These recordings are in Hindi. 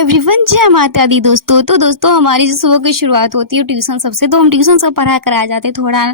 एवरीवन, जय माता दी दोस्तों। तो दोस्तों, हमारी जो सुबह की शुरुआत होती है ट्यूशन सबसे, तो हम ट्यूशन सब पढ़ा कर आ जाते हैं। थोड़ा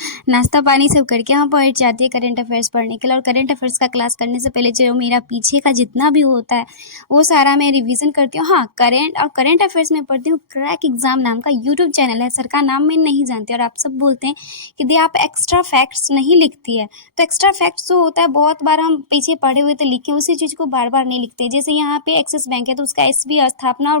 नाश्ता पानी सब करके हम बैठ जाते हैं करंट अफेयर्स पढ़ने के लिए। और करंट अफेयर्स का क्लास करने से पहले जो मेरा पीछे का जितना भी होता है वो सारा मैं रिवीजन करती हूँ। हाँ, करंट अफेयर्स में पढ़ती हूँ। क्रैक एग्जाम नाम का यूट्यूब चैनल है, सर का नाम मैं नहीं जानती। और आप सब बोलते हैं कि दी आप एक्स्ट्रा फैक्ट्स नहीं लिखती है। तो एक्स्ट्रा फैक्ट्स जो होता है बहुत बार हम पीछे पढ़े हुए तो लिखे, उसी चीज़ को बार बार नहीं लिखते। जैसे यहाँ पे एक्सिस बैंक है तो उसका एसबी स्थापना और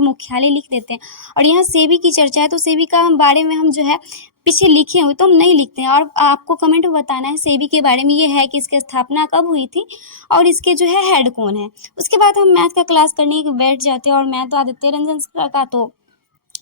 मुख्यालय लिख देते हैं। और यहाँ सेबी की चर्चा है तो सेबी का बारे में हम जो है पीछे लिखे हुए तो हम नहीं लिखते हैं। और आपको कमेंट में बताना है सेबी के बारे में, ये है कि इसकी स्थापना कब हुई थी और इसके जो है हेड कौन है। उसके बाद हम मैथ का क्लास करने बैठ जाते हैं। और मैथ तो आदित्य रंजन सर का तो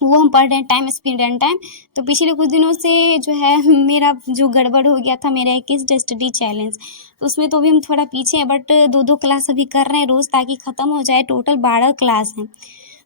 वो हम पढ़ रहे हैं टाइम स्पीड एंड टाइम। तो पिछले कुछ दिनों से जो है मेरा जो गड़बड़ हो गया था मेरा 21 स्टडी चैलेंज, तो उसमें तो भी हम थोड़ा पीछे हैं। बट 2-2 क्लास अभी कर रहे हैं रोज़ ताकि ख़त्म हो जाए। टोटल 12 क्लास हैं।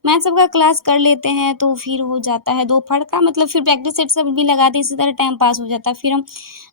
मैथ सब का क्लास कर लेते हैं तो फिर हो जाता है दोपहर का, मतलब फिर प्रैक्टिस सेट सब भी लगाते, इसी तरह टाइम पास हो जाता है। फिर हम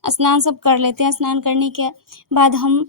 स्नान सब कर लेते हैं। स्नान करने के बाद हम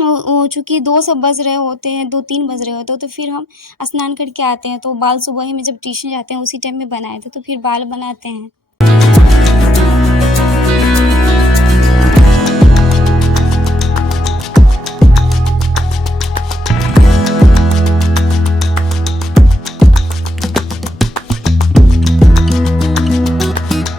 वो चूँकि 2 सब बज रहे होते हैं, 2-3 बज रहे होते हैं, तो फिर हम स्नान करके आते हैं। तो बाल सुबह ही में जब ट्यूशन जाते हैं उसी टाइम में बनाए थे, तो फिर बाल बनाते हैं।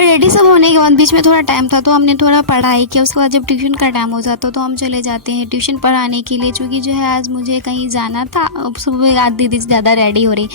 रेडी सब होने के बाद बीच में थोड़ा टाइम था तो हमने थोड़ा पढ़ाई किया। उसके बाद जब ट्यूशन का टाइम हो जाता तो हम चले जाते हैं ट्यूशन पढ़ाने के लिए। चूँकि जो है आज मुझे कहीं जाना था। अब सुबह आज दीदी ज़्यादा रेडी हो रही,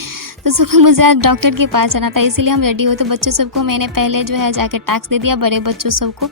तो सुबह मुझे आज डॉक्टर के पास जाना था, इसीलिए हम रेडी हुए। तो बच्चों सबको मैंने पहले जो है जाके टास्क दे दिया, बड़े बच्चों सबको।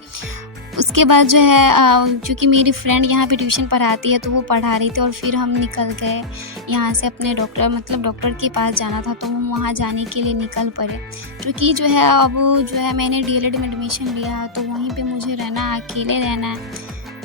उसके बाद जो है चूँकि मेरी फ्रेंड यहाँ पे ट्यूशन पढ़ाती है तो वो पढ़ा रही थी। और फिर हम निकल गए यहाँ से अपने डॉक्टर के पास जाना था, तो हम वहाँ जाने के लिए निकल पड़े। क्योंकि जो है अब जो है मैंने डीएलएड में एडमिशन लिया है तो वहीं पे मुझे रहना, अकेले रहना है।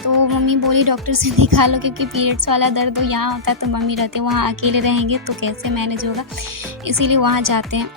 तो मम्मी बोली डॉक्टर से दिखा लो, क्योंकि पीरियड्स वाला दर्द तो यहाँ होता है तो मम्मी रहते हैं, वहाँ अकेले रहेंगे तो कैसे मैनेज होगा, इसीलिए वहाँ जाते हैं।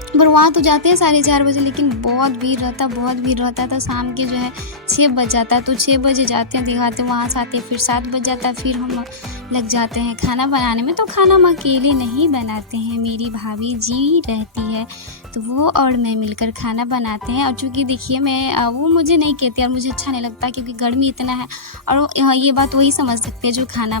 पर वहाँ तो जाते हैं 4:30 बजे, लेकिन बहुत भीड़ रहता है, बहुत भीड़ रहता है। तो शाम के जो है 6 बज जाता है, तो 6 बजे जाते हैं दिखाते हैं, वहाँ से आते हैं फिर 7 बज जाता है, फिर हम लग जाते हैं खाना बनाने में। तो खाना हम अकेले नहीं बनाते हैं, मेरी भाभी जी रहती है, तो वो और मैं मिलकर खाना बनाते हैं। और चूँकि देखिए मैं वो मुझे नहीं कहते और मुझे अच्छा नहीं लगता, क्योंकि गर्मी इतना है। और हाँ, ये बात वही समझ सकते हैं जो खाना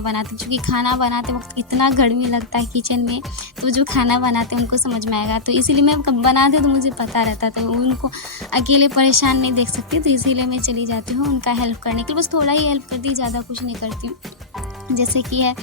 बनाते हैं, क्योंकि खाना बनाते वक़्त इतना गर्मी लगता है किचन में, तो जो खाना बनाते हैं उनको समझ में आएगा। तो इसीलिए मैं कब बनाते तो मुझे पता रहता, तो उनको अकेले परेशान नहीं देख सकती, तो इसीलिए मैं चली जाती हूँ उनका हेल्प करने के लिए। बस थोड़ा ही हेल्प करती हूँ, ज़्यादा कुछ नहीं करती हूँ। जैसे कि है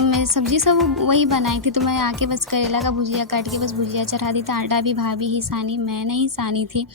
मैं सब्ज़ी सब वही बनाई थी, तो मैं आके बस करेला का भुजिया काट के बस भुजिया चढ़ा दी थी। आटा भी भाभी ही सानी, मैं नहीं सानी थी।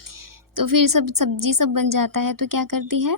तो फिर सब सब्ज़ी सब बन जाता है, तो क्या करती है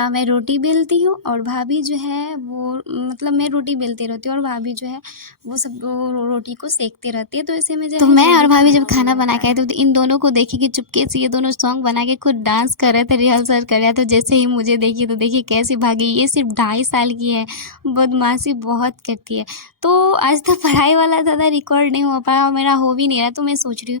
मैं रोटी बेलती हूँ, और भाभी जो है वो मतलब मैं रोटी बेलती रहती हूँ और भाभी जो है वो सब रोटी को सेकते रहती है। तो ऐसे में जो तो है मैं और भाभी जब खाना बना के आए थे, तो इन दोनों को देखी कि चुपके से ये दोनों सॉन्ग बना के खुद डांस कर रहे थे, रिहर्सल कर रहे थे। तो जैसे ही मुझे देखी तो देखिए कैसी भागी, ये सिर्फ 2.5 साल की है, बदमाशी बहुत करती है। तो आज तक पढ़ाई वाला ज़्यादा रिकॉर्ड नहीं हो पाया और मेरा हो भी नहीं रहा। तो मैं सोच रही हूँ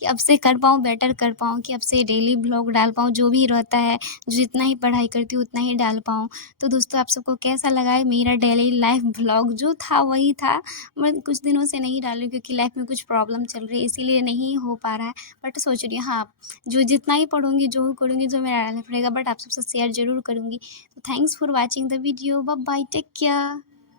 कि अब से कर पाऊँ, बेटर कर पाऊँ, कि अब से डेली व्लॉग डाल पाऊँ, जो भी रहता है, जितना ही पढ़ाई करती हूँ उतना ही डाल पाऊँ। तो दोस्तों आप सबको कैसा लगा है मेरा डेली लाइफ व्लॉग? जो था वही था, मैं कुछ दिनों से नहीं डाल रही हूँ क्योंकि लाइफ में कुछ प्रॉब्लम चल रही है, इसीलिए नहीं हो पा रहा है। बट सोच रही हूँ हाँ, जो जितना ही पढ़ूँगी, जो करूँगी, जो मेरा डालना पड़ेगा, बट आप सबसे शेयर ज़रूर करूँगी। तो thanks for watching the video, bye bye, take care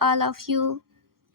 all of you,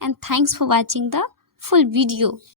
and thanks for watching the full video.